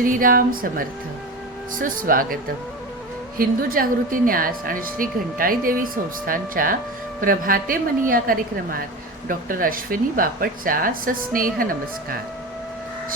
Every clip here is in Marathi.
श्रीराम समर्थ. सुस्वागतम. हिंदू जागृती न्यास आणि श्री घंटाळी देवी संस्थांच्या प्रभाते मनी या कार्यक्रमात डॉक्टर अश्विनी बापटचा सस्नेह नमस्कार.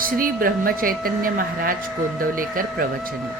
श्री ब्रह्मचैतन्य महाराज गोंदवलेकर प्रवचने.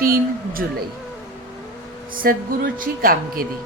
3 जुलै. सद्गुरूची कामगिरी.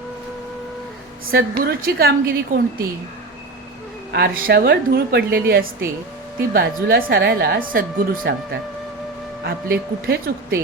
सद्गुरूची कामगिरी कोणती? आरशावर धूळ पडलेली असते ती बाजूला सारायला सद्गुरू सांगतात. आपले कुठे चुकते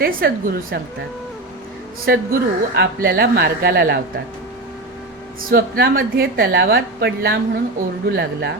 ते सद्गुरू सांगतात. सद्गुरू आपल्याला मार्गाला लावतात. स्वप्नामध्ये तलावात पडला म्हणून ओरडू लागला,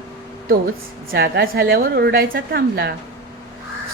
तोच जागा झाल्यावर ओरडायचा थांबला.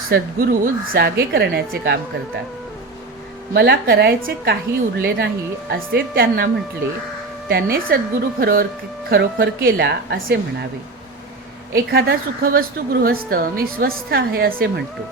सद्गुरू जागे करण्याचे काम करतात. मला करायचे काही उरले नाही असे त्यांना म्हटले, त्याने सद्गुरू खरोखर केला असे म्हणावे. एखादा सुखवस्तू गृहस्थ मी स्वस्थ आहे असे म्हणतो,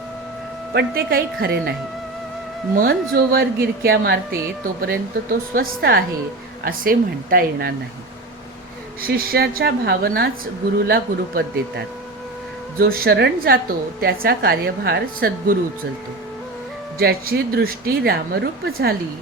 पण ते काही खरे नाही. मन जोवर गिरक्या मारते तोपर्यंत तो स्वस्थ आहे असे म्हणता येणार नाही. शिष्याच्या भावनाच गुरुला गुरुपद देतात. जो शरण जातो त्याचा कार्यभार सद्गुरू उचलतो. ज्याची दृष्टी रामरूप झाली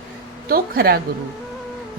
तो खरा गुरु.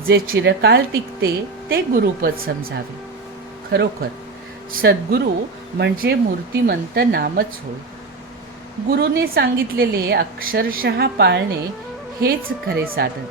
जे चिरकाल टिकते ते गुरुपद समजावे. खरोखर सद्गुरू म्हणजे मूर्तिमंत नामच होय. गुरुने सांगितलेले अक्षरशः पाळणे हेच खरे साधन.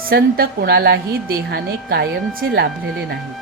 संत कुणालाही देहाने कायमचे लाभलेले नाहीत.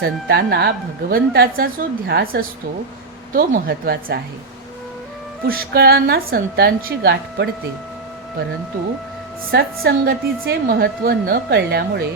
संतांना भगवंताचा जो ध्यास असतो तो महत्वाचा आहे. पुष्कळांना संतांची गाठ पडते, परंतु सत्संगतीचे महत्त्व न कळल्यामुळे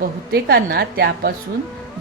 बहुतेकांना त्यापासून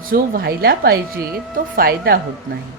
जो व्हायला पाहिजे तो फायदा होत नाही.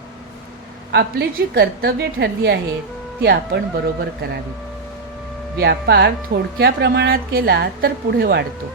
आपली जी कर्तव्य ठरली आहेत ती आपण बरोबर करावी. व्यापार थोडक्या प्रमाणात केला तर पुढे वाढतो.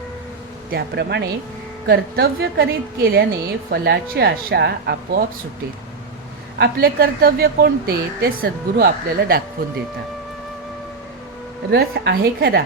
त्याप्रमाणे कर्तव्य करीत केल्याने फलाची आशा आपोआप सुटेल. आपले कर्तव्य कोणते ते सद्गुरू आपल्याला दाखवून देतात. रथ आहे खरा,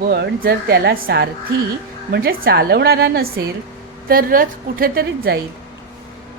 पण जर त्याला सारथी म्हणजे चालवणारा नसेल तर रथ कुठेतरीच जाईल.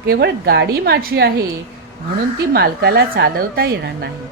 केवळ गाडी माझी आहे म्हणून ती मालकाला चालवता येणार नाही.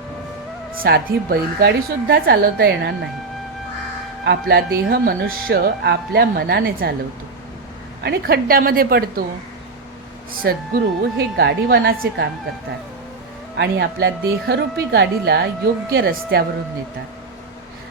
साधी बैलगाडी सुद्धा चालवता येणार नाही. आपला देह मनुष्य आपल्या मनाने चालवतो आणि खड्ड्यामध्ये पडतो. सद्गुरू हे गाडीवानाचे काम करतात आणि आपल्या देहरूपी गाडीला योग्य रस्त्यावरून नेतात.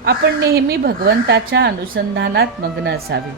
आपण नेहमी भगवंताच्या अनुसंधानात मग्न असावे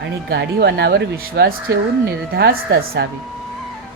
आणि गाडीवानावर विश्वास ठेवून निर्धास्त असावे.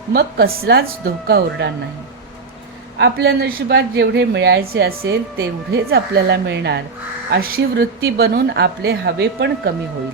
मग कसलाच धोका उरणार नाही. आपल्या नशिबात जेवढे मिळायचे असेल तेवढेच आपल्याला मिळणार अशी वृत्ती बनून आपले हवे पण कमी होईल.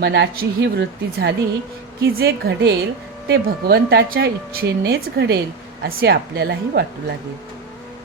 मनाची ही वृत्ती झाली की जे घडेल ते भगवंताच्या इच्छेनेच घडेल असे आपल्यालाही वाटू लागेल.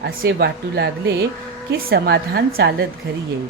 असे वाटू लागले की समाधान चालत घरी येईल.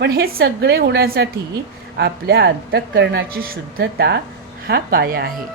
पण हे सगळे होण्यासाठी आपल्या अंतःकरणाची शुद्धता हा पाया आहे.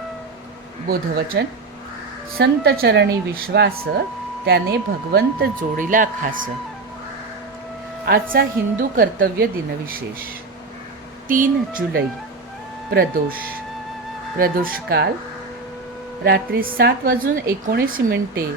बोधवचन. संत चरणी विश्वास, त्याने भगवंत जोडीला खास. आजचा हिंदू कर्तव्य दिनविशेष. 3 जुलै. प्रदोष. प्रदोषकाल रात्री 7:19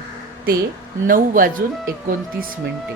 ते 9:29.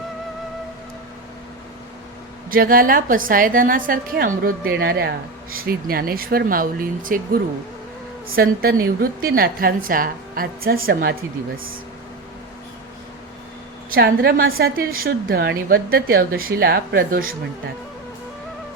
जगाला पसायदानासारखे अमृत देणाऱ्या श्री ज्ञानेश्वर माऊलींचे गुरु संत निवृत्तीनाथांचा आजचा समाधी दिवस. चांद्रमासातील शुद्ध आणि वद्य त्रयोदशीला प्रदोष म्हणतात.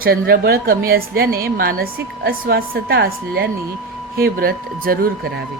चंद्रबळ कमी असल्याने मानसिक अस्वास्थता असलेल्यांनी हे व्रत जरूर करावे.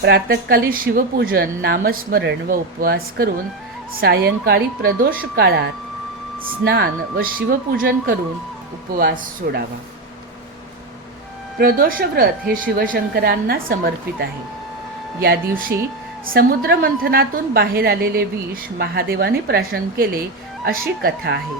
प्रातःकाली शिवपूजन, नामस्मरण व उपवास करून सायंकाळी प्रदोष काळात स्नान व शिवपूजन करून उपवास सोडावा. प्रदोष व्रत हे शिवशंकरांना समर्पित आहे. या दिवशी समुद्र मंथनातून बाहेर आलेले विष महादेवाने प्राशन केले अशी कथा आहे.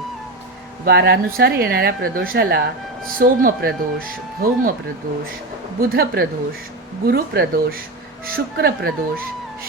वारानुसार येणाऱ्या प्रदोषाला सोमप्रदोष, भौमप्रदोष, बुधप्रदोष, गुरुप्रदोष, शुक्रप्रदोष,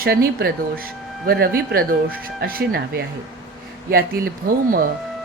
शनिप्रदोष व रविप्रदोष अशी नावे आहेत. यातील भौम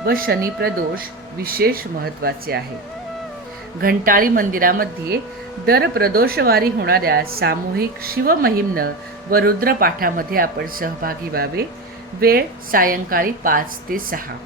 व शनिप्रदोष विशेष महत्त्वाचे आहेत. घंटाळी मंदिरामध्ये दर प्रदोषवारी होणाऱ्या सामूहिक शिवमहिम्न व रुद्रपाठामध्ये आपण सहभागी व्हावे. वेळ सायंकाळी 5 ते 6.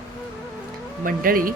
मंडळी,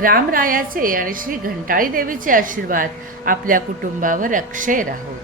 रामरायाचे आणि श्री घंटाळी देवीचे आशीर्वाद आपल्या कुटुंबावर अक्षय राहो.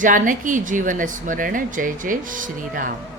जानकी जीवन स्मरण. जय जय श्रीराम.